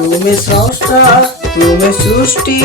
তুমি স্রষ্টা, তুমি সৃষ্টি,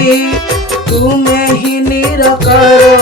তুমি হি নিরাকার,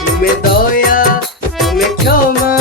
তুমি দয়া, তুমি ক্ষমা,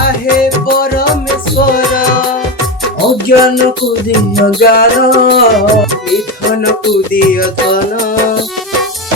আহে পরমেশ্বর। অজ্ঞান কুদিয় জ্ঞান, নিধন কুদিয় ধন,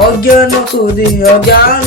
অজ্ঞান কুদিয় জ্ঞান,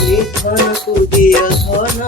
নিধন কুদিয় ধন,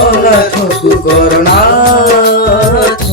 অনাথ করনাথ।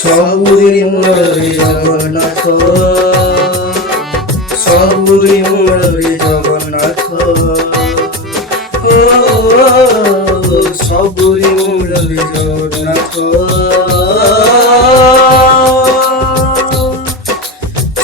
ସବୁରି ମୂଳରେ ଜଗନ୍ନାଥ, ସବୁରି ମୂଳରେ ଜଗନ୍ନାଥ, ସବୁରି ମୂଳରେ ଜଗନ୍ନାଥ,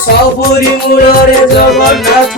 ସବୁରି ମୂଳରେ ଜଗନ୍ନାଥ।